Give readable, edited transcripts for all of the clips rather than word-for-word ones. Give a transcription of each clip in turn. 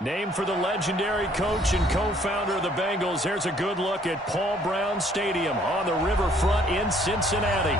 Named for the legendary coach and co-founder of the Bengals, here's a good look at Paul Brown Stadium on the riverfront in Cincinnati.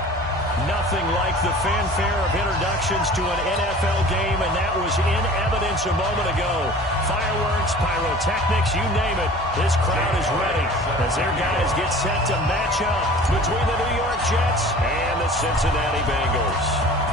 Nothing like the fanfare of introductions to an NFL game, and that was in evidence a moment ago. Fireworks, pyrotechnics, you name it, this crowd is ready as their guys get set to match up between the New York Jets and the Cincinnati Bengals.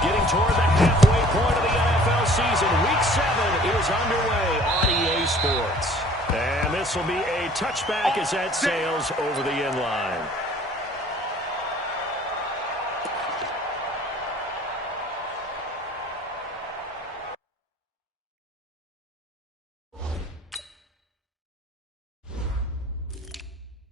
Getting toward the halfway point of the NFL season, Week 7 is underway on EA Sports. And this will be a touchback as that sails over the end line.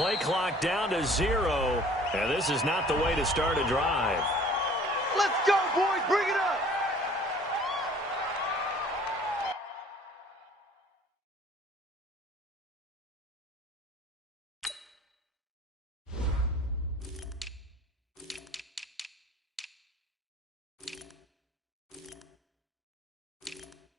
Play clock down to 0, and this is not the way to start a drive. Let's go, boys. Bring it up.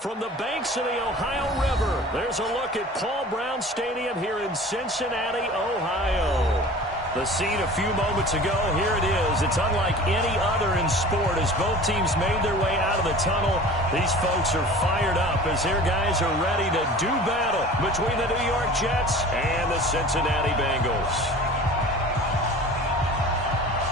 From the banks of the Ohio River, there's a look at Paul Brown Stadium here in Cincinnati, Ohio. The scene a few moments ago, here it is. It's unlike any other in sport as both teams made their way out of the tunnel. These folks are fired up as their guys are ready to do battle between the New York Jets and the Cincinnati Bengals.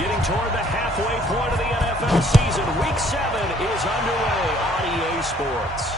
Getting toward the halfway point of the NFL season. Week 7 is underway on EA Sports.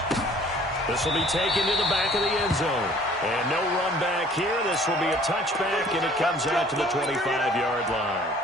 This will be taken to the back of the end zone. And no run back here. This will be a touchback, and it comes out to the 25-yard line.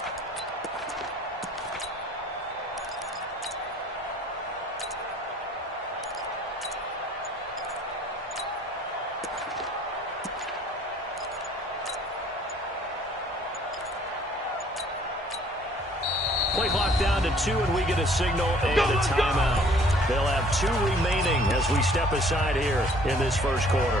Play clock down to 2, and we get a signal and a timeout. They'll have 2 remaining as we step aside here in this first quarter.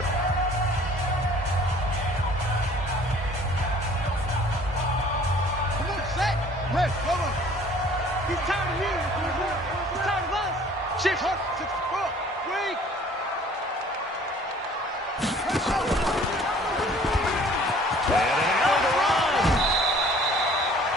Come on, set. Red, come on. He's tired of me. He's tired of us. 6, 4, wait.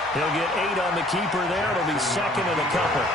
He'll get 8 on the keeper there. It'll be second and a couple.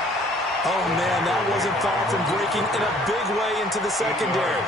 Oh, man, that wasn't far from breaking in a big way into the secondary.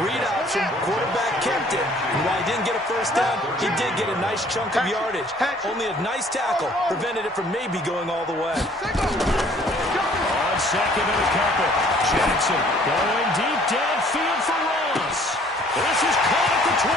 Read option, quarterback kept it. And while he didn't get a first down, he did get a nice chunk of yardage. Only a nice tackle prevented it from maybe going all the way. On second and a couple. Jackson going deep downfield for Ross. This is caught at the 20.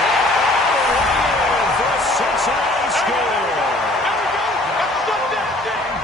And for a Cincinnati score.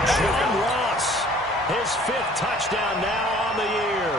John Ross, his 5th touchdown now on the year,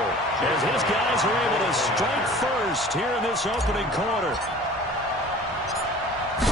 as his guys are able to strike first here in this opening quarter.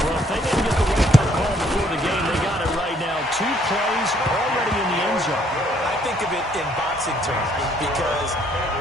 Well, if they didn't get the wake-up call before the game, they got it right now. 2 plays already in the end zone. I think of it in boxing terms because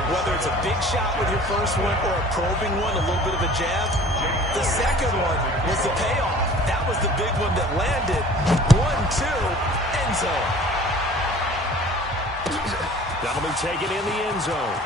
whether it's a big shot with your first one or a probing one, a little bit of a jab, the second one was the payoff. That was the big one that landed. 1-2, end zone. That'll be taken in the end zone.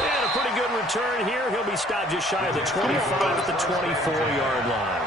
And a pretty good return here. He'll be stopped just shy of the 25 at the 24-yard line.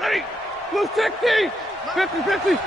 Ready. Blue 60. 50.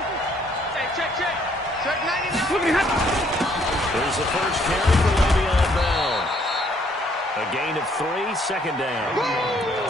Check. Check 99. Here's the first carry for Le'Veon Bell. A gain of 3, second down.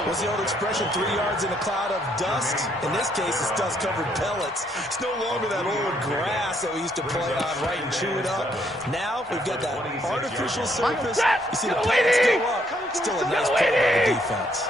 What's the old expression, 3 yards in a cloud of dust? In this case, it's dust-covered pellets. It's no longer that old grass that we used to play on, right, and chew it up. Now, we've got that artificial surface. You see the pellets go up. Still a nice play by the defense.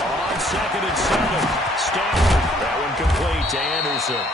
On second and 7. Stanford. That one complete to Anderson.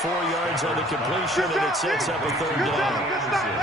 4 yards on the completion, and it sets up a third down.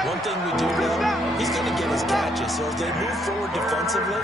One thing we do know, he's going to get his catches. So as they move forward defensively,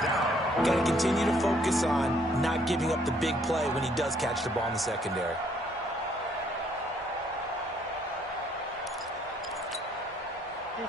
got to continue to focus on not giving up the big play when he does catch the ball in the secondary.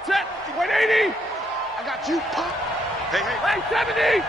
Set. 180. I got you, punk. Hey, 70.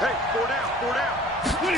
Hey, 4 down. On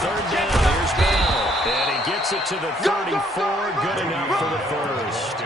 third down, here's Bell. And he gets it to the 34, good enough for the first.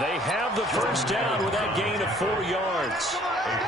They have the first down with that gain of 4 yards.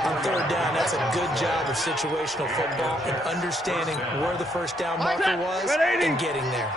On third down, that's a good job of situational football and understanding where the first down marker was and getting there.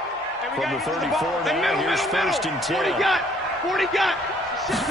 From the 34 now, here's first and 10. 40 got.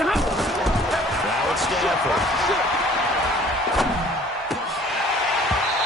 Now it's Stanford.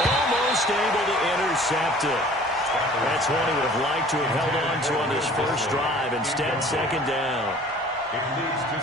Almost able to intercept it. That's one he would have liked to have held on to on this first drive. Instead, second down.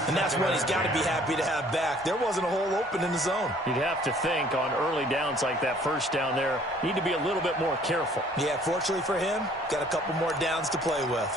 And that's one he's got to be happy to have back. There wasn't a hole open in the zone. You'd have to think on early downs like that first down there, need to be a little bit more careful. Yeah, fortunately for him, got a couple more downs to play with.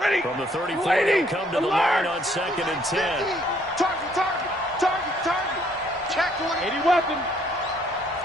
Ready. From the 34, they'll come to the line on 2nd and 10. Target, target, target, target. Check 20. 80 weapon.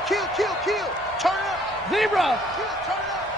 Kill, kill, kill. Turn it up. Zebra. Kill, turn it up.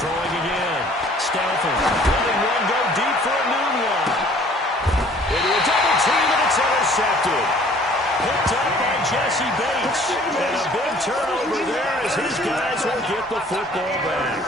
Throwing again. Stafford letting one go deep for a noon one. Into a double team, and it's intercepted. Picked up by Jesse Bates. And a big turnover there as his guys will get the football back.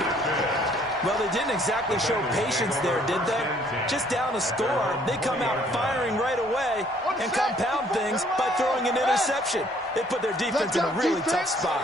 Well, they didn't exactly show patience there, did they? Just down a score, they come out firing right away and compound things by throwing an interception. It put their defense in a really tough spot.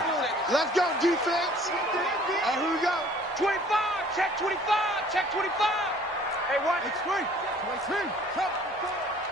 Let's go, defense. Here we go. 25, check 25, check 25. Hey, what? It's free.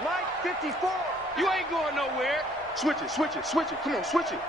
Mike, 54. You ain't going nowhere. Switch it, switch it, switch it. Come on, switch it.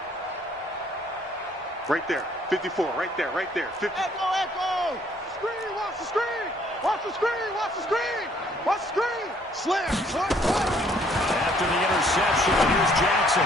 Right there, 54, right there, right there. 50. Echo, echo. Screen, watch the screen. Watch the screen, watch the screen. Watch the screen. Slam, slam, slam. After the interception, here's Jackson.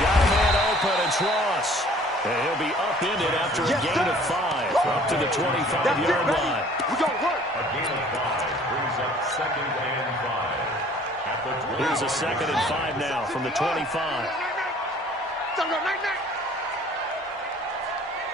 Got a man open, it's Ross. And he'll be upended after a gain of 5. Up to the 25-yard line. We're going to work. A gain of 5 brings up 2nd and 5. At the 20. Here's a 2nd and 5 now from the 25.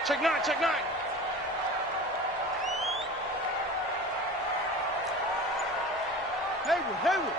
Check 9, check 9. Hayward.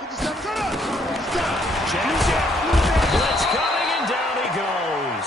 57, go down. Jackson. Blitz coming, and down he goes.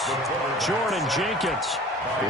Jordan Jenkins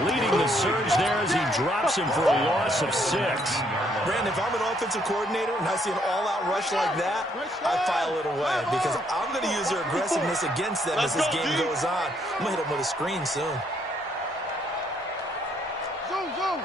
leading the surge there as he drops him for a loss of 6. Brandon, if I'm an offensive coordinator and I see an all-out rush like that, I file it away because I'm going to use their aggressiveness against them as this game goes on. I'm going to hit them with a screen soon. Zoom. Go.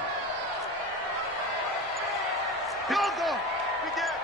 We get it.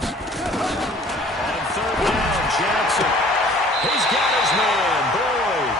On 3rd down, Jackson. He's got his man, Boyd.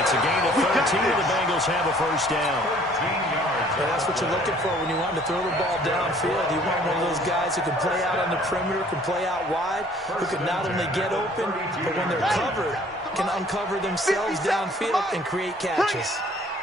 It's a gain of 13, and the Bengals have a first down. 13 yards. And that's what you're looking for when you want to throw the ball downfield. You want one of those guys who can play out on the perimeter, can play out wide, who can not only get open, but when they're covered, can uncover themselves downfield and create catches.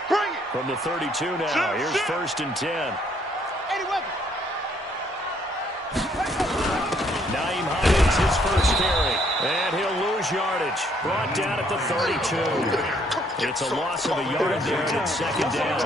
Bring it. From the 32 now, here's 1st and 10. 80 weapon. Naeem Hines, his first carry. And he'll lose yardage. Brought down at the 32. It's a loss of a yard there, and it's 2nd down.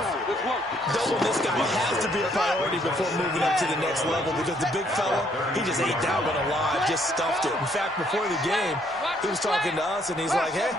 Double this guy has to be a priority before moving up to the next level because the big fella, he just ate that one alive, just stuffed it. In fact, before the game, he was talking to us, and he's like, hey,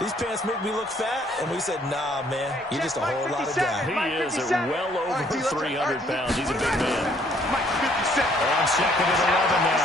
these pants make me look fat. And we said, nah, man, you're just a whole lot of guy. He is well over 300 pounds. He's a big man. On 2nd and 11 now.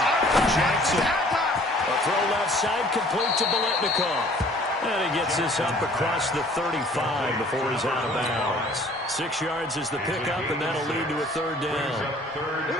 Jackson. A throw left side, complete to Biletnikoff. And he gets this up across the 35 before he's out of bounds. 6 yards is the pickup, and that'll lead to a 3rd down.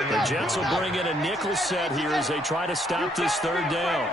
The Jets will bring in a nickel set here as they try to stop this 3rd down.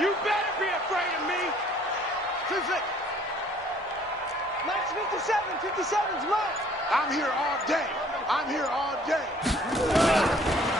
You better be afraid of me. 56. Max 57. 57's mine. I'm here all day.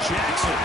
Jackson.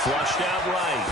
Flushed out right.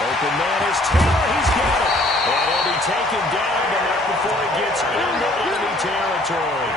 Open man is Taylor. He's got it. And he'll be taken down, but not before he gets into enemy territory.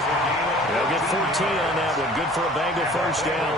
They'll get 14 on that one. Good for a Bengal first down.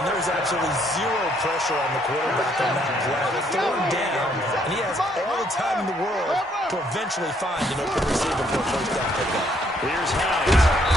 And there's absolutely zero pressure on the quarterback on that play. They throw him down, and he has all the time in the world to eventually find an open receiver for a first down pickup. Here's Hines.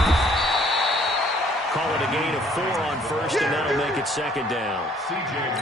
Call it a gain of 4 on 1st, and that'll make it 2nd down.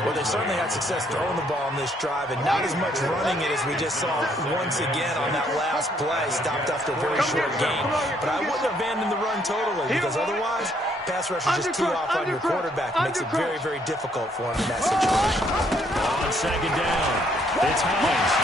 Well, they certainly had success throwing the ball on this drive, and not as much running it as we just saw once again on that last play. Stopped after a very short gain. But I wouldn't abandon the run totally, because otherwise, pass rush is just too off on your quarterback. It makes it very, very difficult for him in that situation. On 2nd down, it's Hines.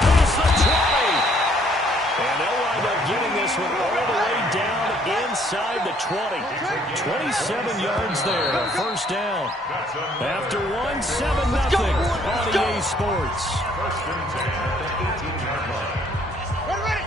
Here's the 20. And they'll wind up getting this one all the way down inside the 20. 27 yards there, a first down. After one, 7-0 on EA Sports. First and 10 at the 18-yard line. Ready.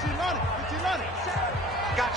15 on it. I got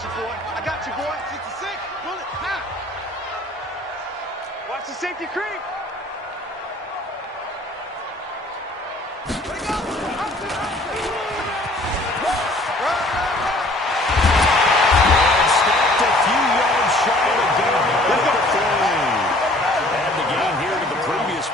you, boy. 66. Bullet. Now. Watch the safety creep.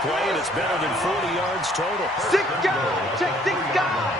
Play, and it's better than 40 yards total. 6 guys. Check 6 guys.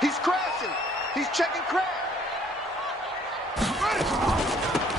He's crashing. He's checking crash.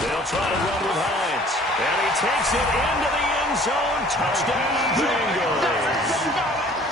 They'll try to run with Hines. And he takes it into the end zone. Touchdown, Bengals.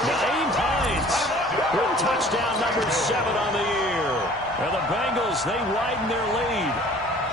Naeem Hines with touchdown number 7 on the year. And the Bengals, they widen their lead.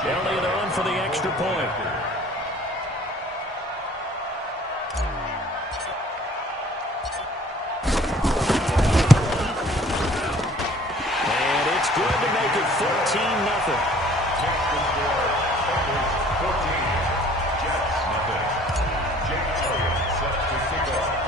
Elliott on for the extra point. Good to make it 14-0.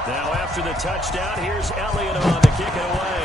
Now after the touchdown, here's Elliott on to kick it away.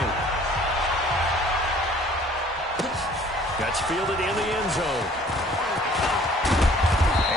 That's fielded in the end zone.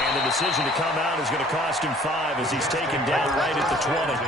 And the decision to come out is going to cost him 5 as he's taken down right at the 20.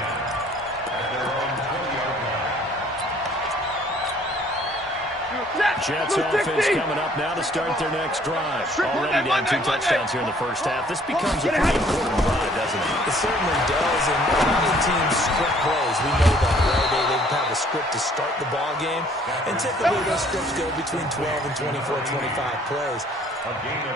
Jets offense coming up now to start their next drive. Already down 2 touchdowns here in the first half. This becomes a pretty important drive, doesn't it? It certainly does, and a lot of teams script plays. We know that, right? They have a script to start the ball game, and typically those scripts go between 12 and 24, 25 plays.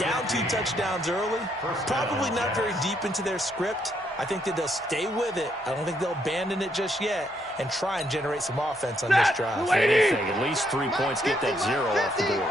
Down 2 touchdowns early, probably not very deep into their script. I think that they'll stay with it. I don't think they'll abandon it just yet and try and generate some offense on this drive. If anything, at least 3 points, get that 0 off the board.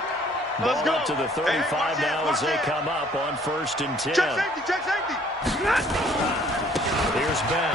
Ball up to the 35 now as they come up on 1st and 10. Check safety. Here's Ben.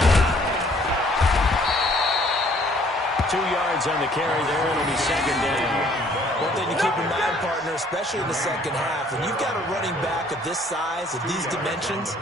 2 yards on the carry there. It'll be 2nd down. One thing to keep in mind, partner, especially in the second half, when you've got a running back of this size, of these dimensions,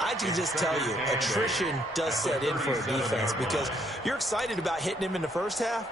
I can just tell you, attrition does set in for a defense because you're excited about hitting him in the first half.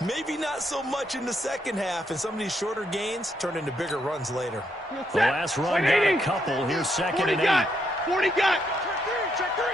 Maybe not so much in the second half, and some of these shorter gains turn into bigger runs later. The last run got a couple. Here's 2nd and 8. 40 got. Check 3.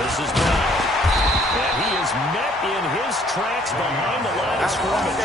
This is Brown. And he is met in his tracks behind the line of scrimmage.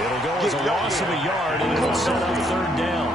It'll go as a loss of a yard, and it'll set up 3rd down.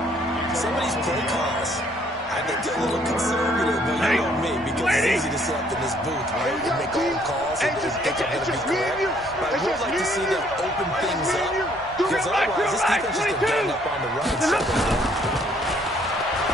Some of these play calls, I think they're a little conservative, but you know me, because it's easy to sit up in this booth, right, and make all calls and think I'm going to be correct. But I would like to see them open things up, because otherwise this defense is going to gang up on the run.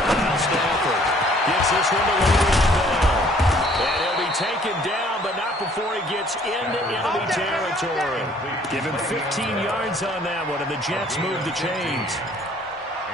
Now Stafford gets this one to Le'Veon Bell. And he'll be taken down, but not before he gets into enemy territory. Give him 15 yards on that one, and the Jets move the chains.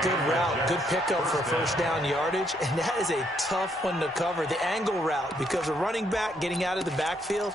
Good route, good pickup for first down yardage, and that is a tough one to cover. The angle route, because a running back getting out of the backfield,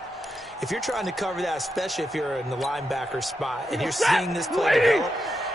if you're trying to cover that, especially if you're in the linebacker spot, and you're seeing this play develop,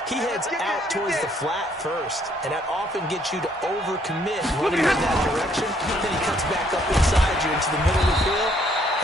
he heads out towards the flat first, and that often gets you to overcommit running in that direction. Then he cuts back up inside you into the middle of the field.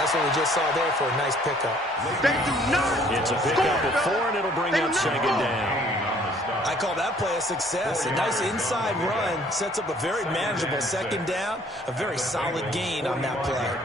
That's what we just saw there for a nice pickup. It's a pickup of 4, and it'll bring up 2nd down. I call that play a success. A nice inside run sets up a very manageable 2nd down, a very solid gain on that play.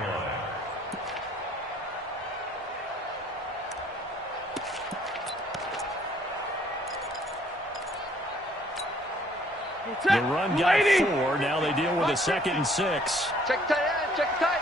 The run got 4. Now they deal with a 2nd and 6. Check tight end. Check tight.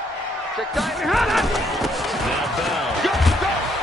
Check tight. Now Bell. Go.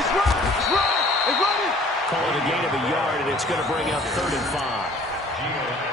It's running. Call it a gain of a yard, and it's going to bring up 3rd and 5.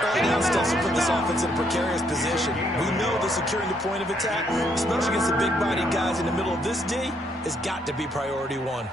Early on steps will put this offense in a precarious position. We know that securing the point of attack, especially against the big-bodied guys in the middle of this D, has got to be priority 1.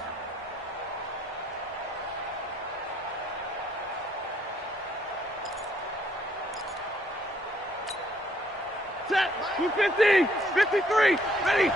Set. 250. 53. Ready.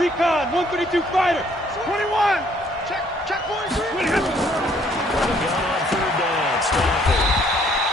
Recon. 132 fighter. 21. Check. Check 43. Gun on third down. Stafford.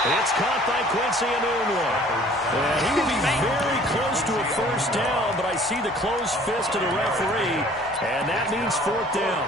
It's caught by Quincy Enunwa. And he will be very close to a first down, but I see the closed fist of the referee, and that means fourth down.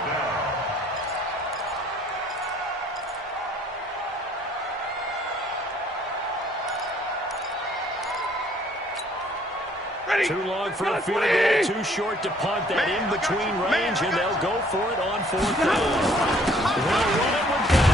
Ready. Too long for a field goal, too short to punt. That in-between range, and they'll go for it on fourth down. They'll run it with Bell.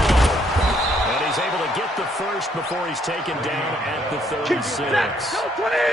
And he's able to get the first before he's taken down at the 36.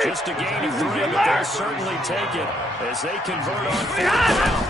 Just a gain of 3, but they'll certainly take it as they convert on fourth down.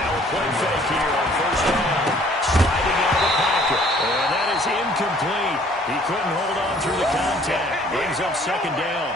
Now a play fake here on first down. Sliding out of the pocket. And that is incomplete. He couldn't hold on through the contact. Brings up second down.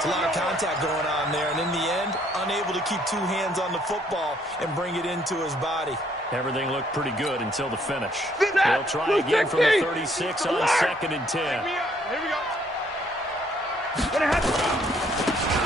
It's a lot of contact going on there, and in the end, unable to keep two hands on the football and bring it into his body. Everything looked pretty good until the finish. They'll try again from the 36 on 2nd and 10. Here we go.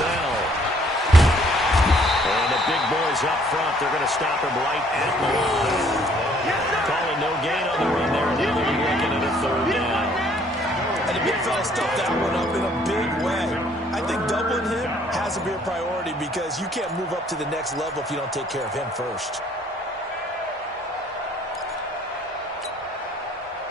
Bell. And the big boys up front, they're going to stop him right at the line. Calling no gain on the run there, and now they're looking at a third down. And the big fella stuffed that one up in a big way. I think doubling him has to be a priority because you can't move up to the next level if you don't take care of him first.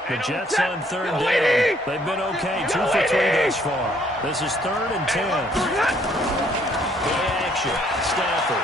The Jets on third down. They've been okay, 2 for 3 thus far. This is 3rd and 10. Play action, Stafford.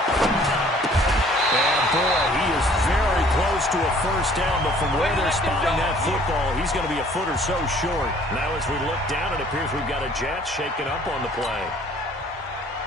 And boy, he is very close to a first down, but from where they're spotting that football, he's going to be a foot or so short. Now as we look down, it appears we've got a Jet shaking up on the play.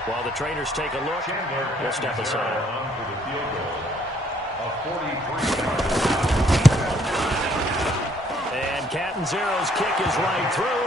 While the trainers take a look, we'll step aside. For the field goal, a 43-yard. And Catanzaro's kick is right through,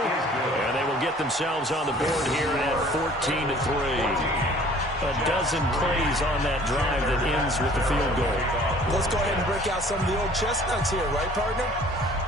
and they will get themselves on the board here at 14-3. A dozen plays on that drive that ends with the field goal. Let's go ahead and break out some of the old chestnuts here, right, partner?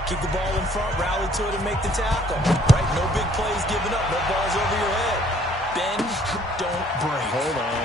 Keep the ball in front, rally to it, and make the tackle. Right? No big plays given up, no balls over your head. Bend, don't break. Hold on.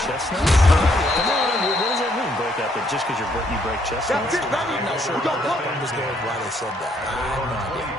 Chestnuts? Come on, what does that mean, break up? Just because you break chestnuts? I'm not sure about that. I'm just going with why they said that. I have no idea.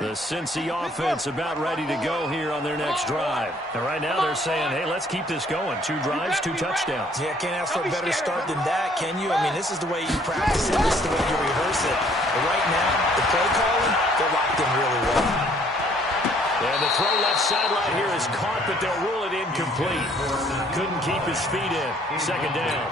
The Cincy offense about ready to go here on their next drive. And right now they're saying, hey, let's keep this going. 2 drives, 2 touchdowns. Yeah, can't ask for a better start than that, can you? I mean, this is the way you practice it. This is the way you rehearse it. But right now, the play calling, they're locked in really well. And the throw left sideline here is caught, but they'll rule it incomplete. Couldn't keep his feet in. Second down.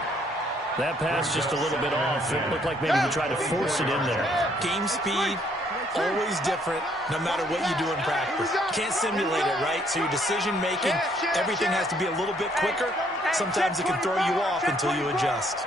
That pass just a little bit off. It looked like maybe he tried to force it in there. Game speed, always different, no matter what you do in practice. Can't simulate it, right? So your decision-making, everything has to be a little bit quicker. Sometimes it can throw you off until you adjust.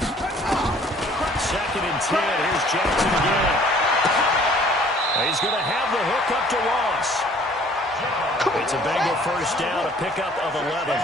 2nd and 10. Here's Jackson again. He's going to have the hook up to Ross. It's a Bengal first down, a pickup of 11.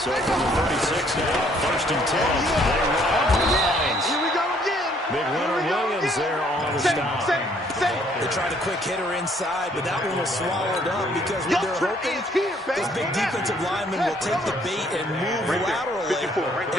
So from the 36 now, 1st and 10. They run lines. Here we go again. Big winner Williams there on the stop. They tried a quick hitter inside, but that one was swallowed up because when they're hoping, those big defensive linemen will take the bait and move laterally and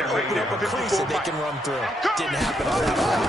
open up a crease that they can run through. Didn't happen on that one.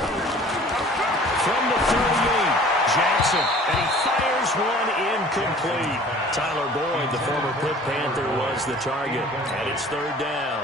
From the 38, Jackson, and he fires one incomplete. Tyler Boyd, the former Pitt Panther, was the target, and it's 3rd down.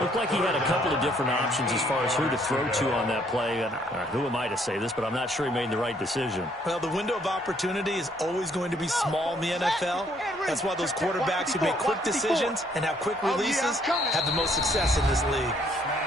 Looked like he had a couple of different options as far as who to throw to on that play. And who am I to say this, but I'm not sure he made the right decision. Well, the window of opportunity is always going to be small in the NFL. That's why those quarterbacks who make quick decisions and have quick releases have the most success in this league.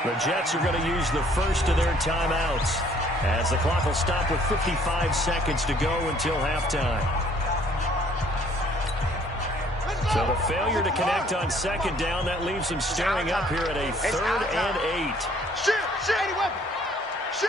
The Jets are going to use the first of their timeouts, as the clock will stop with 55 seconds to go until halftime. So the failure to connect on 2nd down, that leaves them staring up here at a 3rd and 8. Shit! Shit!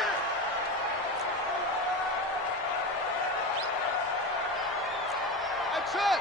That's it!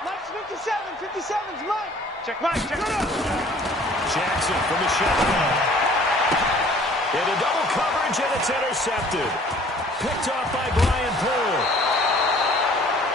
Mike's 57. 57's Mike. Check Mike, check it out! Jackson from the shotgun. Into double coverage, and it's intercepted. Picked off by Brian Poole.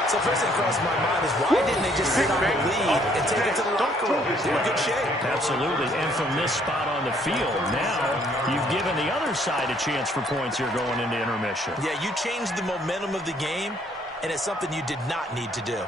It's a first thing crossed my mind is why didn't they just sit on the lead and take it to the locker room? They're in good shape. Absolutely. And from this spot on the field, now you've given the other side a chance for points here going into intermission. Yeah, you changed the momentum of the game, and it's something you did not need to do.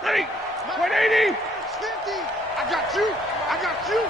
Hey, 180. 50. I got you. I got you.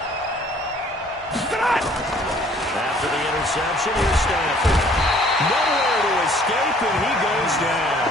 After the interception, here's Stanford. Nowhere to escape, and he goes down.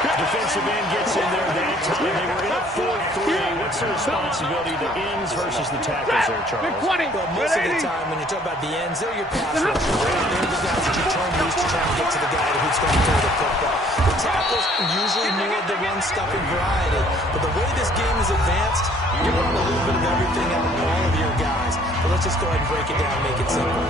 Defensive end gets in there that time. They were in a 4-3. What's the responsibility of the ends versus the tackles there, Charles? Well, most of the time when you talk about the ends, they're your pass rushers. They're the guys that you turn loose to try and get to the guy who's going to throw the football. The tackles are usually more of the run-stuffing variety. But the way this game is advanced, you're running a little bit of everything out of all of your guys. But let's just go ahead and break it down and make it simple.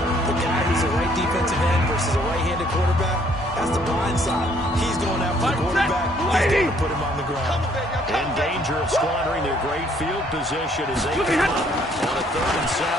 The guy who's a right defensive end versus a right-handed quarterback, that's the blind side. He's going after the quarterback. He's going to put him on the ground. In danger of squandering their great field position as they come up on a 3rd and 7.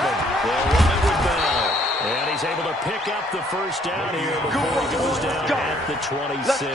They'll run it with Bell. And he's able to pick up the first down here before he goes down at the 26.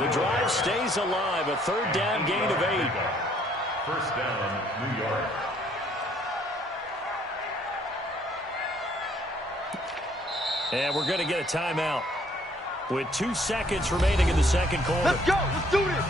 The drive stays alive. A 3rd down gain of 8. First down, New York. And we're going to get a timeout with 2 seconds remaining in the second quarter. Let's go. Let's do this.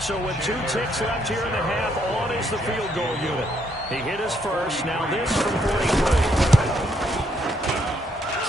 So with 2 ticks left here in the half, on is the field goal unit. He hit his first. Now this from 43.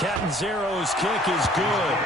Catanzaro's kick is good.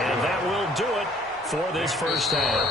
And that will do it for this first half.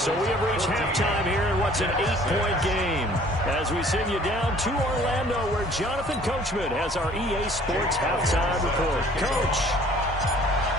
So we have reached halftime here in what's an 8-point game. As we send you down to Orlando, where Jonathan Coachman has our EA Sports halftime report. Coach,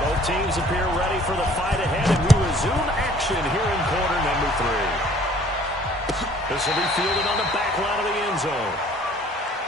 both teams appear ready for the fight ahead, and we resume action here in quarter number 3. This will be fielded on the back line of the end zone.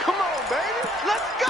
Come on, baby. Let's go.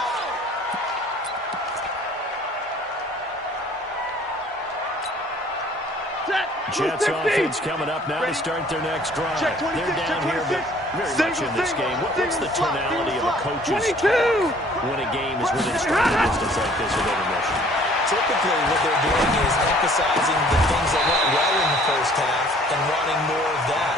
Jets offense coming up now to start their next drive. They're down here, but very much in this game. What's the tonality of a coach's talk when a game is within striking distance like this with intermission? Typically, what they're doing is emphasizing the things that went well in the first half and wanting more of that.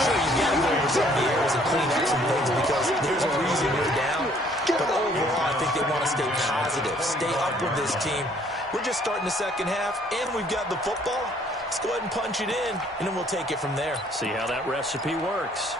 Sure, you got to go over some of the errors and clean up some things because there's a reason you're down. But overall, I think they want to stay positive, stay up with this team. We're just starting the second half, and we've got the football. Let's go ahead and punch it in, and then we'll take it from there. See how that recipe works.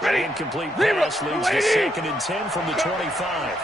Ready? Incomplete pass leads to 2nd and 10 from the 25.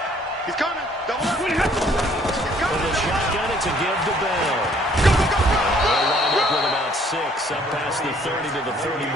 He's coming. Double up. With a shotgun, it's a give to Bell. They'll line up with about 6, up past the 30 to the 31.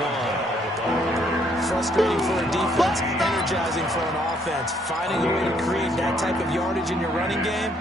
Frustrating for a defense, energizing for an offense. Finding a way to create that type of yardage in your running game,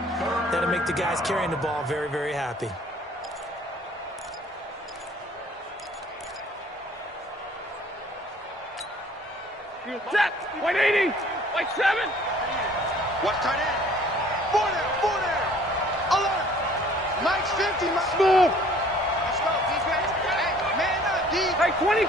that'll make the guys carrying the ball very, very happy. Set. 180. White 7. Watch tight end. 4 there. Alert. Mike's 50. Mike. Move. Let's go, defense. Hey, man up, D. Hey, 22.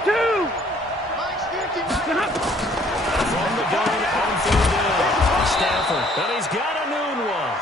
Mike's 50. Mike. From the gun on 3rd down. Stafford. And he's got a noon one.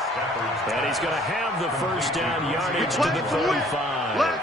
And he's going to have the first down yardage to the 35.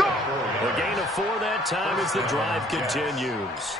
Go. A gain of 4 that time as the drive continues.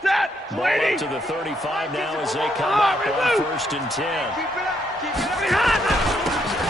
Set. Ball up to the 35 now as they come up on 1st and 10. Keep it up. Keep it up.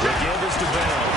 The give is to Bell.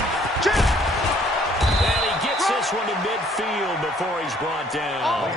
And he gets this one to midfield before he's brought down.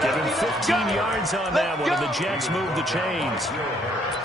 Give him 15 yards on that one, and the Jets move the chains.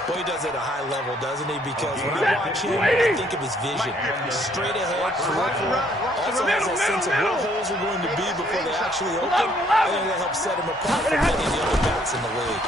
Boy, he does it at a high level, doesn't he? Because when I watch him, I think of his vision. Straight ahead, peripheral. Also has that sense of where holes are going to be before they actually open. I think that helps set him apart from many of the other backs in the league.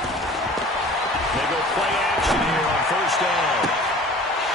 They go play action here on 1st down.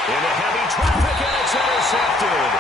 Into heavy traffic, and it's intercepted.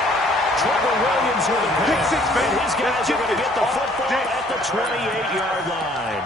Trevor Williams with a pass. And his guys are going to get the football at the 28-yard line.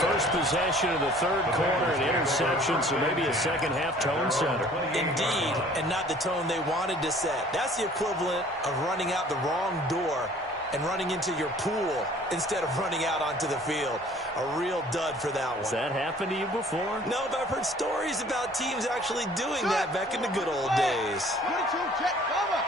First possession of the 3rd quarter, an interception, so maybe a second-half tone setter. Indeed, and not the tone they wanted to set. That's the equivalent of running out the wrong door and running into your pool instead of running out onto the field. A real dud for that one. Has that happened to you before? No, but I've heard stories about teams actually doing that back in the good old days. 22, Jet, cover.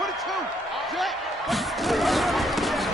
22, Jet.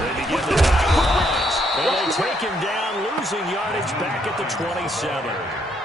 They begin the lines. And they take him down, losing yardage back at the 27.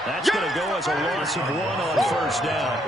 That's going to go as a loss of 1 on first down.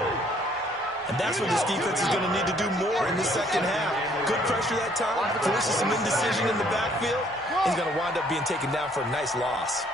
And that's what this defense is going to need to do more in the second half. Good pressure that time, forces some indecision in the backfield. He's going to wind up being taken down for a nice loss.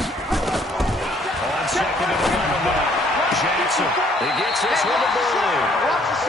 On second and 11 now. Jackson, he gets this one to Burley.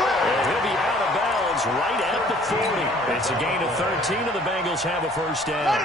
And he'll be out of bounds right at the 40. It's a gain of 13, and the Bengals have a first down.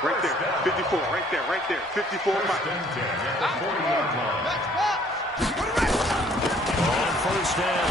Right there, 54, right there, right there. 54, Mike. On first down,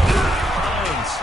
Hines.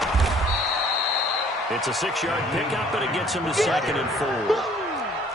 It's a 6-yard pickup, and it gets him to second and 4. The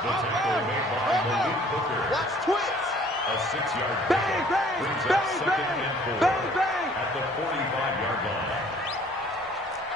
tackle made by Malik Hooker. Watch twins. A 6-yard Bang, pickup bang, brings bang, up second bang, and 4 bang, bang. at the 45-yard line.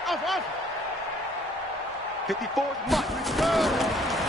Off. 54 is Mike.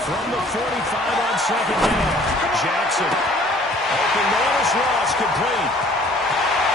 From the 45 on second down, Jackson. Open Notice Ross complete.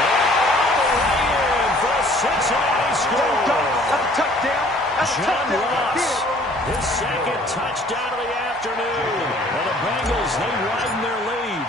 And all the way in for a Cincinnati score. That's a touchdown. That's a John touchdown right Ross, there. his second touchdown of the afternoon. And the Bengals, they widen their lead.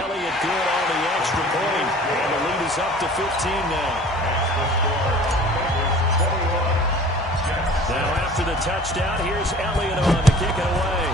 Elliott good on the extra point. And the lead is up to 15 now. Now after the touchdown, here's Elliott on to kick it away.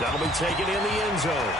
That'll be taken in the end zone.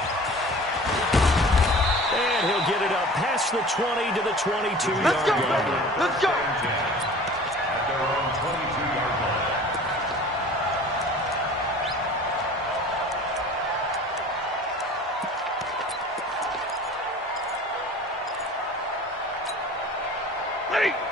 And he'll get it up past the 20 to the 22-yard line. Let's go. At their own 22-yard line.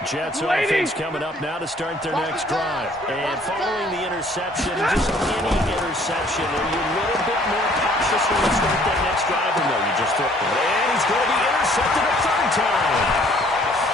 Jets offense coming up now to start their next drive. And following the interception, just any interception, are you a little bit more cautious when you start that next drive? Or no, you just throw it. And he's going to be intercepted a third time.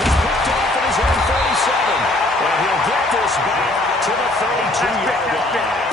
He's picked off at his own 37. And he'll get this back to the 32-yard line.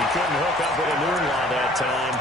He couldn't hook up with a Moonlaw that time.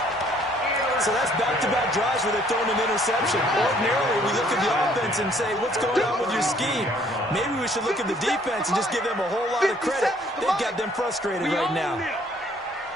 So that's back-to-back drives where they're throwing an interception. Ordinarily, we look at the offense and say, what's going on with your scheme? Maybe we should look at the defense and just give them a whole lot of credit. They've got them frustrated right now.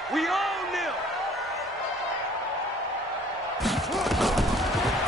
We own them.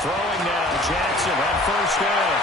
Throwing now, Jackson on first down.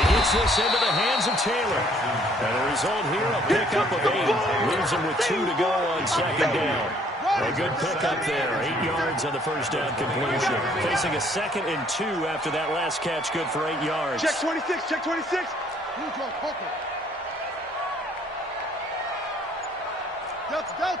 He gets this into the hands of Taylor. And the result here, a pickup of 8. Leaves him with 2 to go on second down. A good pickup there. 8 yards on the first down completion. Facing a 2nd and 2 after that last catch. Good for 8 yards. Check 26, check 26. Delta.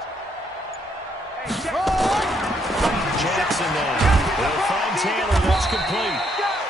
Jackson now. They'll find Taylor. That's complete.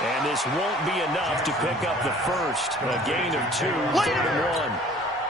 And this won't be enough to pick up the first. A gain of 2, 3rd and 1.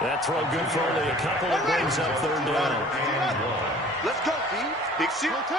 That throw good for only a couple. It brings up 3rd down. Let's go, D. Big shit. Out. On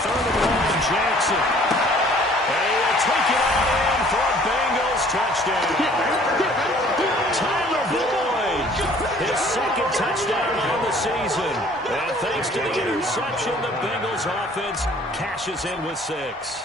3rd and 1, Jackson. And he'll take it on in for a Bengals touchdown. Tyler Boyd, his 2nd touchdown on the season. And thanks to the interception, the Bengals offense cashes in with 6.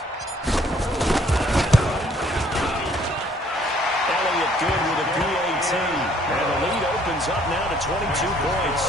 Elliott good with a PAT. And the lead opens up now to 22 points.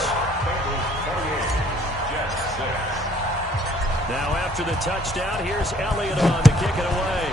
Now after the touchdown, here's Elliott on to kick it away.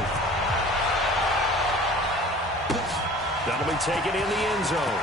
That'll be taken in the end zone.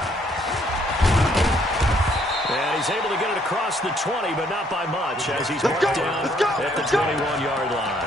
And he's able to get it across the 20, but not by much, as he's marked down at the 21-yard line.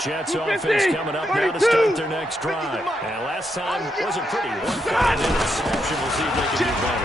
Jets offense coming up now to start their next drive. And last time wasn't pretty. One interception. We'll see if they can do better.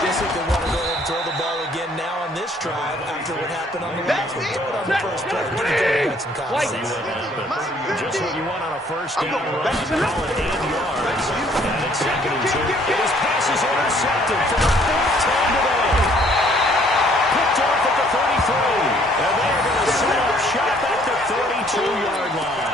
Guess if they want to go ahead and throw the ball again now on this this drive after what happened on the last one. Throw it on the first play. Give Jordan back some confidence. Just what you want on a first down run. Call it 8 yards. And it's 2nd and 2. His pass is intercepted for the 4th time today. Picked off at the 33. And they're going to set up shop at the 32-yard line.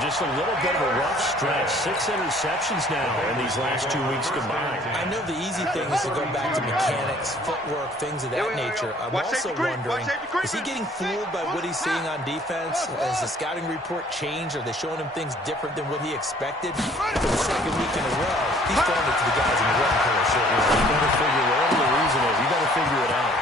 Just a little bit of a rough stretch. 6 interceptions now in these last 2 weeks combined. I know the easy thing is to go back to mechanics, footwork, things of that nature. I'm also wondering, is he getting fooled by what he's seeing on defense? Has the scouting report changed? Are they showing him things different than what he expected? For the 2nd week in a row, he's throwing it to the guys in the red color shirt. You got to figure whatever the reason is. You got to figure it out.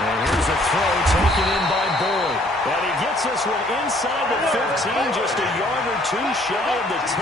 And here's a throw taken in by Boyd. And he gets this one inside the 15, just a yard or 2 shy of the 10.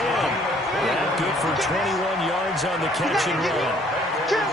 And good for 21 yards on the catch and run. Kill.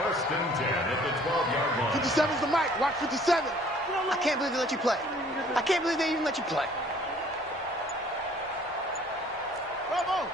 1st and 10 at the 12-yard line. 57's the mic. Watch 57. I can't believe they let you play. I can't believe they even let you play. Bravo.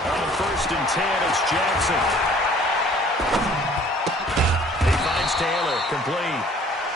On 1st and 10, it's Jackson. He finds Taylor, complete.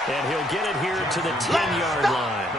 And he'll get it here to the 10-yard line.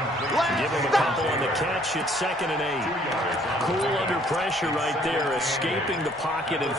Give him a couple on the catch. It's 2nd and 8. Cool under pressure right there, escaping the pocket and...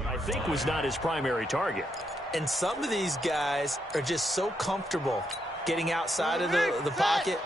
I think was not his primary target. And some of these guys are just so comfortable getting outside of the pocket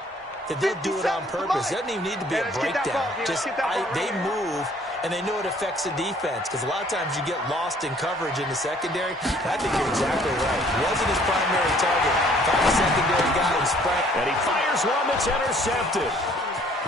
that they'll do it on purpose. It doesn't even need to be a breakdown. Just they move, and they know it affects the defense. Because a lot of times you get lost in coverage in the secondary. I think you're exactly right. Wasn't his primary target. Found a secondary guy and sprang. And he fires one that's intercepted.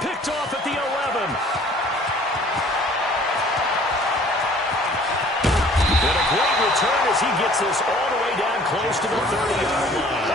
Picked off at the 11. And a great return as he gets this all the way down close to the 30-yard line.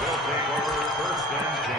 They'll take over 1st and 10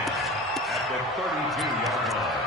at the 32-yard line.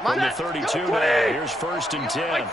From the 32 now, here's 1st and 10.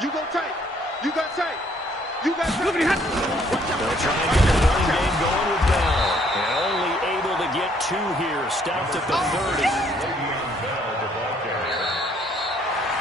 You go tight. You got tight. You got tight. They'll try and get the running game going with Bell. And only able to get 2 here. Stopped at the 30.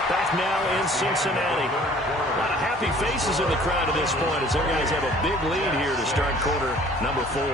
Back now in Cincinnati. A lot of happy faces in the crowd at this point as their guys have a big lead here to start quarter number 4.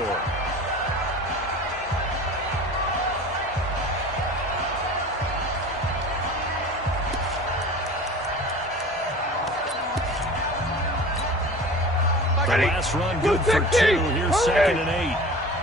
The last run good for 2. Here's 2nd and 8.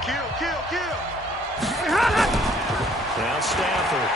Kill. Now Stafford.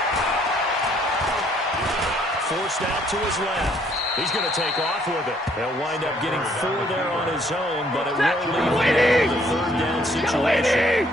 Forced out to his left. He's going to take off with it. He'll wind up getting 4 there on his own, but it will leave him with a 3rd down situation.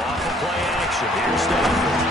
Off the play action. Here's Stafford.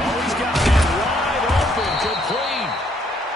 Oh, he's got that wide open, complete.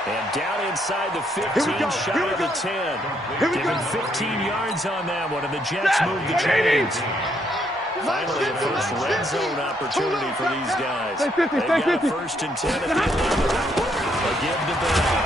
And down inside the 15, shy of the 10. Given 15 yards on that one, and the Jets move the chains. Finally, a first red zone opportunity for these guys. They've got a 1st and 10 at the 11. A give to Bell.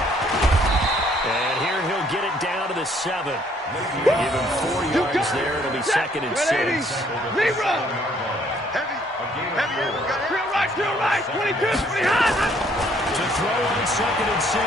And here he'll get it down to the 7. Give him 4 yards there. It'll be 2nd and 6. Heavy. Drill right. 22. To throw on 2nd and 6.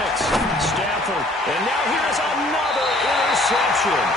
Stafford. And now here's another interception.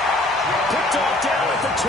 Picked picked off down at the 2.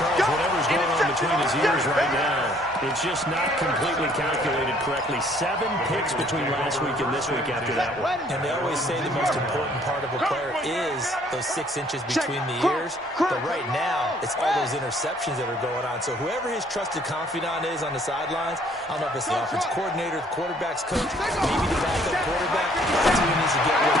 Charles, whatever's going on between his ears right now, it's just not completely calculated correctly. 7 picks between last week and this week after that one. And they always say the most important part of a player is those 6 inches between the ears. But right now, it's all those interceptions that are going on. So whoever his trusted confidant is on the sidelines, I don't know if it's the offense coordinator, the quarterback's coach, maybe the backup quarterback, that's who he needs to get with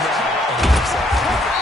him and get himself together.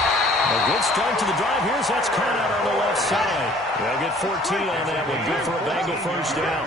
A good start to the drive. Here's that's caught out on the left side. They'll get 14 on that one. Good for a Bengal first down.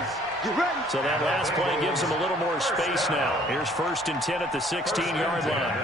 So that last play gives them a little more space now. Here's 1st and 10 at the 16-yard line.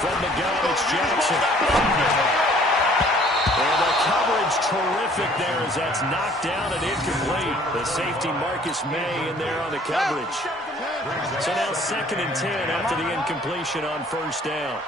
From the gun, it's Jackson. And the coverage terrific there as that's knocked down and incomplete. The safety Marcus May in there on the coverage. So now 2nd and 10 after the incompletion on 1st down.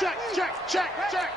Check, check, check, check.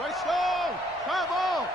Right stone. Travel.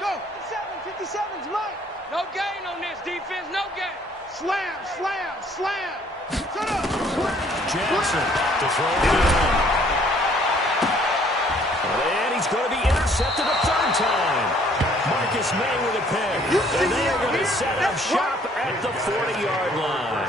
Go. 57's Mike. No gain on this defense, no gain. Slam, slam, slam. Shut up. Jackson to throw it in. And he's going to be intercepted a 3rd time. Marcus May with a pick. And they are going to set up shop at the 40-yard line.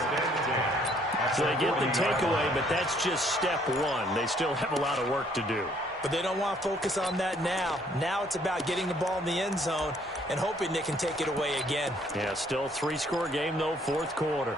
So they get the takeaway, but that's just step 1. They still have a lot of work to do. But they don't want to focus on that now. Now it's about getting the ball in the end zone and hoping they can take it away again. Yeah, still 3-score game, though, 4th quarter.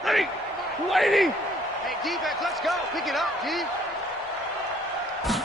Hey, lady. Hey, defense, let's go. Pick it up, G.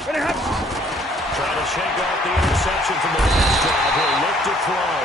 Trying to shake off the interception from the last drive. He'll look to throw.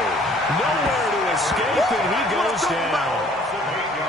Nowhere to escape, and he goes down.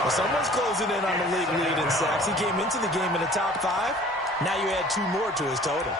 Well, someone's closing in on the league lead in sacks. He came into the game in the top 5. Now you add 2 more to his total.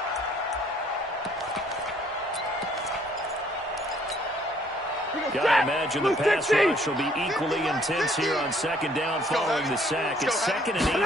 Gotta imagine the pass rush will be equally intense here on 2nd down following the sack. It's 2nd and 18.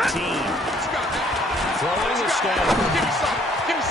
Throwing the snap.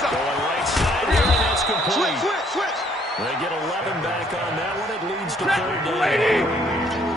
Going right side here, and that's complete. Switch. They get 11 back on that one. It leads to 3rd down.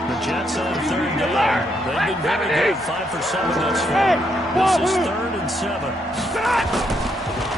The Jets on 3rd down. They've been very good. 5 for 7 thus far. This is 3rd and 7.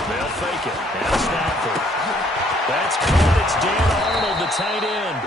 They'll fake it. And Stafford. That's caught. It's Dan Arnold, the tight end.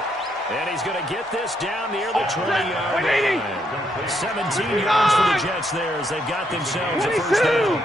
And he's going to get this down near the 20-yard line. 17 yards for the Jets there as they've got themselves a 1st down.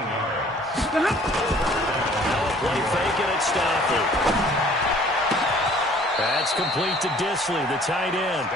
Now a play fake and it's Stafford. That's complete to Disley, the tight end.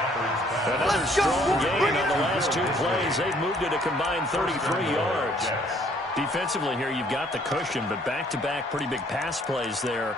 Another strong gain on the last 2 plays. They've moved it a combined 33 yards. Defensively here, you've got the cushion, but back-to-back pretty big pass plays there.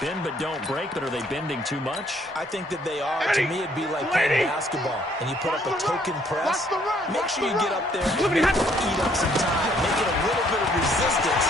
Bend but don't break, but are they bending too much? I think that they are. To me, it'd be like playing basketball, and you put up a token press. Make sure you get up there and eat up some time. Make it a little bit of resistance.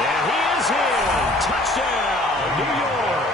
And he is in. Touchdown, New York.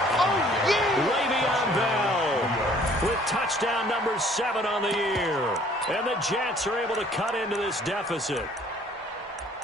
Le'Veon Bell with touchdown number 7 on the year. And the Jets are able to cut into this deficit.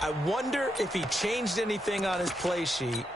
I wonder if he changed anything on his play sheet,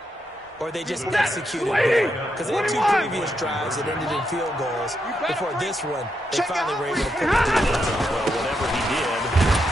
or they just executed it. Because they had 2 previous drives that ended in field goals. Before this one, they finally were able to put it to the end zone. Well, whatever he did,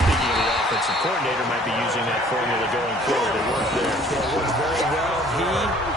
speaking of the offensive coordinator, might be using that formula going forward. It worked there. Yeah, it worked very well. He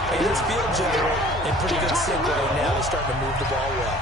and his field general in pretty good sync right now. They're starting to move the ball well.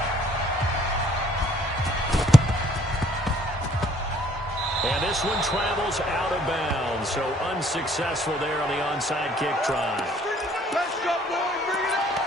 And this one travels out of bounds, so unsuccessful there on the onside kick try. Let's go, boys. Bring it up.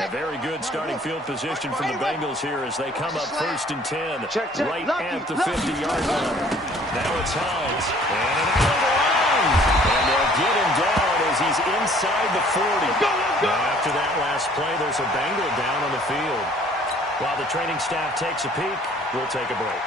A very good starting field position from the Bengals here as they come up 1st and 10 right at the 50-yard line. Now it's Hines. And an out of the line. And they'll get him down as he's inside the 40. Now after that last play, there's a Bengal down on the field. While the training staff takes a peek, we'll take a break.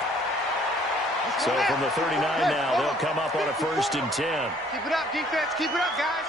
So from the 39 now, they'll come up on a 1st and 10. Keep it up, defense. Keep it up, guys.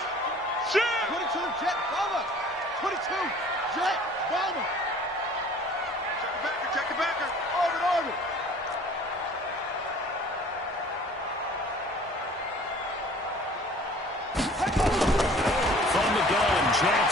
22, Jet, Bubba. 22, Jet, Bubba. Check the backer, check the backer. Orbit, orbit.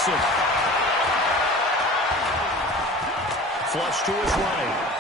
Jackson. Flush to his right.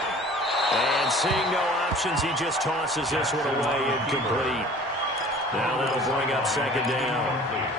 And seeing no options, he just tosses this one away, incomplete. Now that'll bring up second down.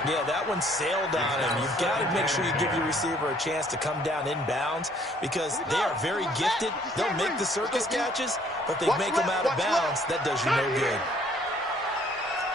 Yeah, that one sailed on him. You've got to make sure you give your receiver a chance to come down inbounds because they are very gifted. They'll make the circus catches, but they make them out of bounds. That does you no good.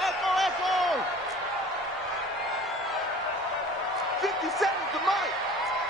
Echo! 50 seconds to Mike.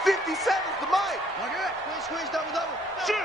50 seconds to Mike. Look at that. Squeeze, double. Shoot.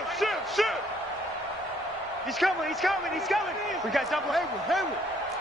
He's coming. We got double Hayward.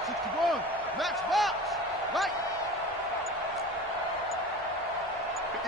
61. Max box. Mike.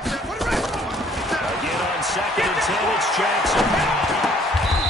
57. Put it right. Again on second and 10, it's Jackson.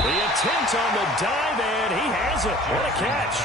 The attempt on the dive, and he has it. What a catch.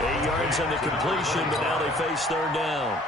8 yards on the completion, but now they face third down.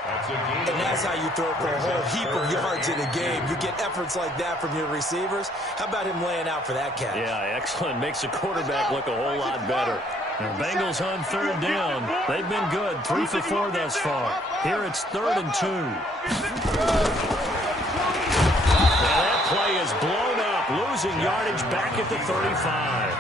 And that's how you throw for a whole heap of yards in a game. You get efforts like that from your receivers. How about him laying out for that catch? Yeah, excellent. Makes the quarterback look a whole lot better. The Bengals on third down. They've been good, 3 for 4 thus far. Here it's 3rd and 2. Now that play is blown up, losing yardage back at the 35.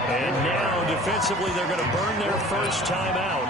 And now, defensively, they're going to burn their first time out.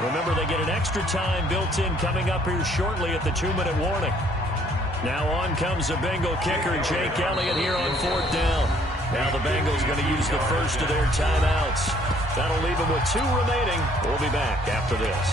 Remember, they get an extra time built in coming up here shortly at the 2-minute warning. Now on comes the Bengal kicker, Jake Elliott, here on 4th down. Now the Bengals going to use the first of their timeouts. That'll leave them with 2 remaining. We'll be back after this.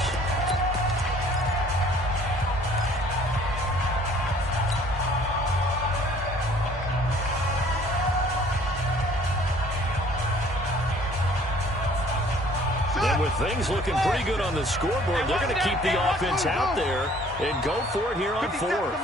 With things looking pretty good on the scoreboard, they're going to keep the offense out there and go for it here on 4th.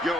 Yo.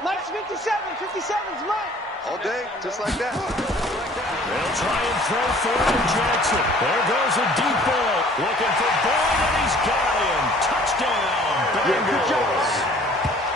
Mike's 57. 57's Mike. All day, just like that. They'll try and throw for it to Jackson. There goes a deep ball. Looking for Boyd, and he's got him. Touchdown, Bengals.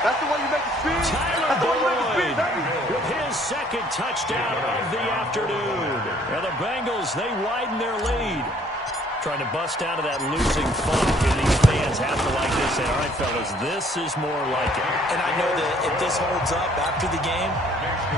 That's the way you make it speed. Tyler Boyd with his second touchdown of the afternoon. Now the Bengals, they widen their lead. Trying to bust out of that losing funk, and these fans have to like this. Say, all right, fellas, this is more like it. And I know that if this holds up after the game,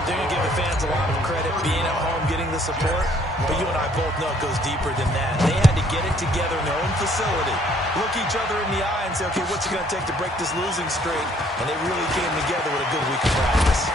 they're going to give the fans a lot of credit being at home, getting the support. But you and I both know it goes deeper than that. They had to get it together in their own facility, look each other in the eye and say, okay, what's it going to take to break this losing streak? And they really came together with a good week of practice.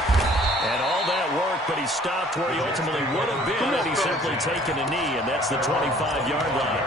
And all that work, but he stopped where he ultimately would have been had he simply taken a knee, and that's the 25-yard line.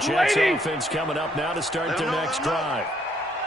Jets offense coming up now to start their next drive.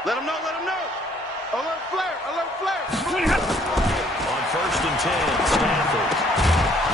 Let him know. Alert flare. On 1st and 10, Stafford.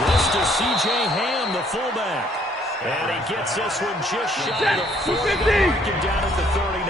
This to C.J. Ham, the fullback. And he gets this one just shy of the 40, marking down at the 39.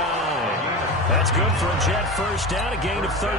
That's good for a Jet first down, a gain of 13.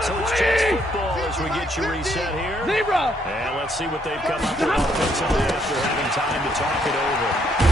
So it's Jets football as we get you reset here. And let's see what they've come up with offensively after having time to talk it over.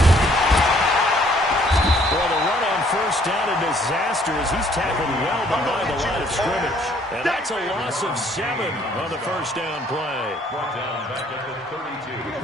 Well, the run on first down, a disaster as he's tackled well behind the line of scrimmage. And that's a loss of 7 on the first down play.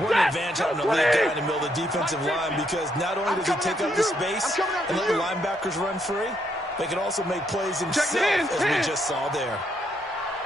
What an advantage having a lead guy in the middle of the defensive line because not only does he take up the space and let the linebackers run free, they can also make plays himself, as we just saw there.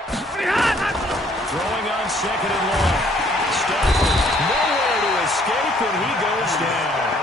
Throwing on 2nd and long. Stafford nowhere to escape, and he goes down.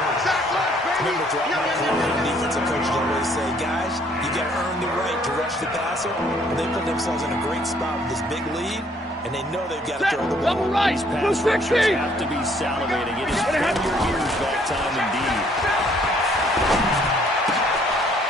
Remember, defensive coaches always say, guys, you got to earn the right to rush the passer. And they put themselves in a great spot with this big lead, and they know they've got to throw the ball. These pass rushers have to be salivating. It is 10-year years back time indeed.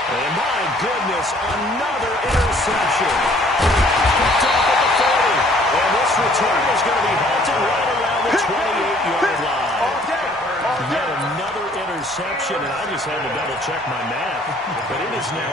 And my goodness, another interception. Picked off at the 40. And this return is going to be halted right around the 28-yard line. Yet another interception, and I just had to double-check my math. But it is now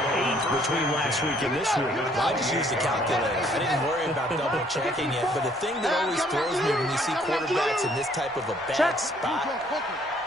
8 between last week and this week. I just used the calculator. I didn't worry about double-checking it. But the thing that always throws me when you see quarterbacks in this type of a bad spot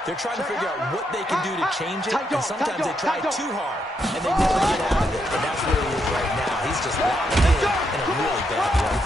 They're trying to figure out what they can do to change it, and sometimes they try too hard, and they never get out of it. And that's where he is right now. He's just locked in a really bad way.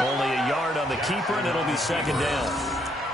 Only a yard on the keeper, and it'll be second down.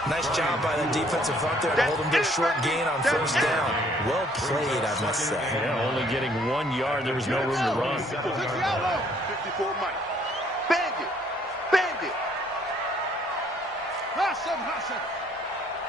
Nice job by the defensive front there to hold him to a short gain on first down. Well played, I must say. Yeah, only getting 1 yard. There was no room to run. 54 Mike. Bandit. Bandit.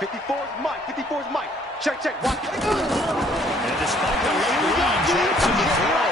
54's Mike. 54's Mike. Check. Watch. And despite the late lead, Jackson to throw.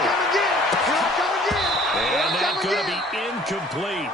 And that's going to be incomplete.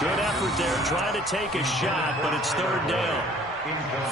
Good effort there, trying to take a shot, but it's third down.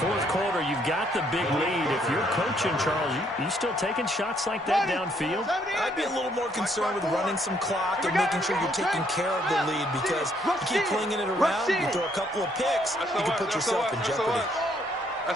Fourth quarter, you've got the big lead. If you're coaching, Charles, you still taking shots like that downfield? I'd be a little more concerned with running some clock and making sure you're taking care of the lead, because you keep flinging it around, you throw a couple of picks, you can put yourself in jeopardy.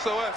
SOS.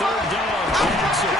Third down, Jackson.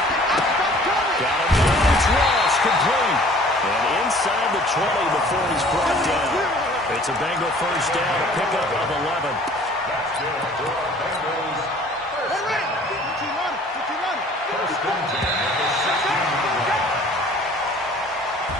Got him down, it's Ross, complete. And inside the 20 before he's brought down. It's a Bengal first down, a pickup of 11.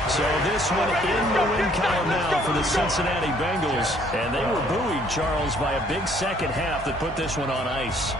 So this one in the win column now for the Cincinnati Bengals. And they were buoyed, Charles, by a big second half that put this one on ice.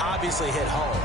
Obviously hit home.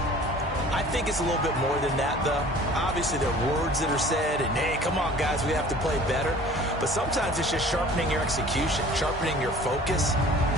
I think it's a little bit more than that, though. Obviously, there are words that are said, and, hey, come on, guys, we have to play better. But sometimes it's just sharpening your execution, sharpening your focus,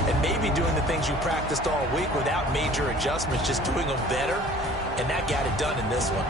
and maybe doing the things you practiced all week without major adjustments, just doing them better, and that got it done in this one.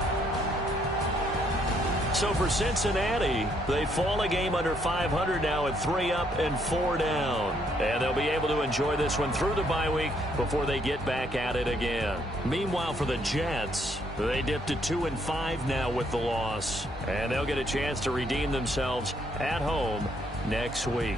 So for Cincinnati, they fall a game under 500 now at 3 up and 4 down. And they'll be able to enjoy this one through the bye week before they get back at it again. Meanwhile, for the Jets, they dipped to 2-5 now with the loss. And they'll get a chance to redeem themselves at home next week.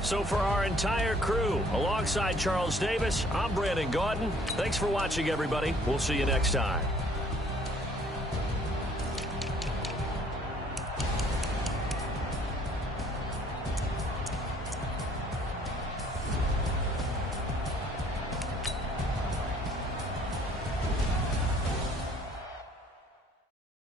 So for our entire crew, alongside Charles Davis, I'm Brandon Gaudin. Thanks for watching, everybody. We'll see you next time.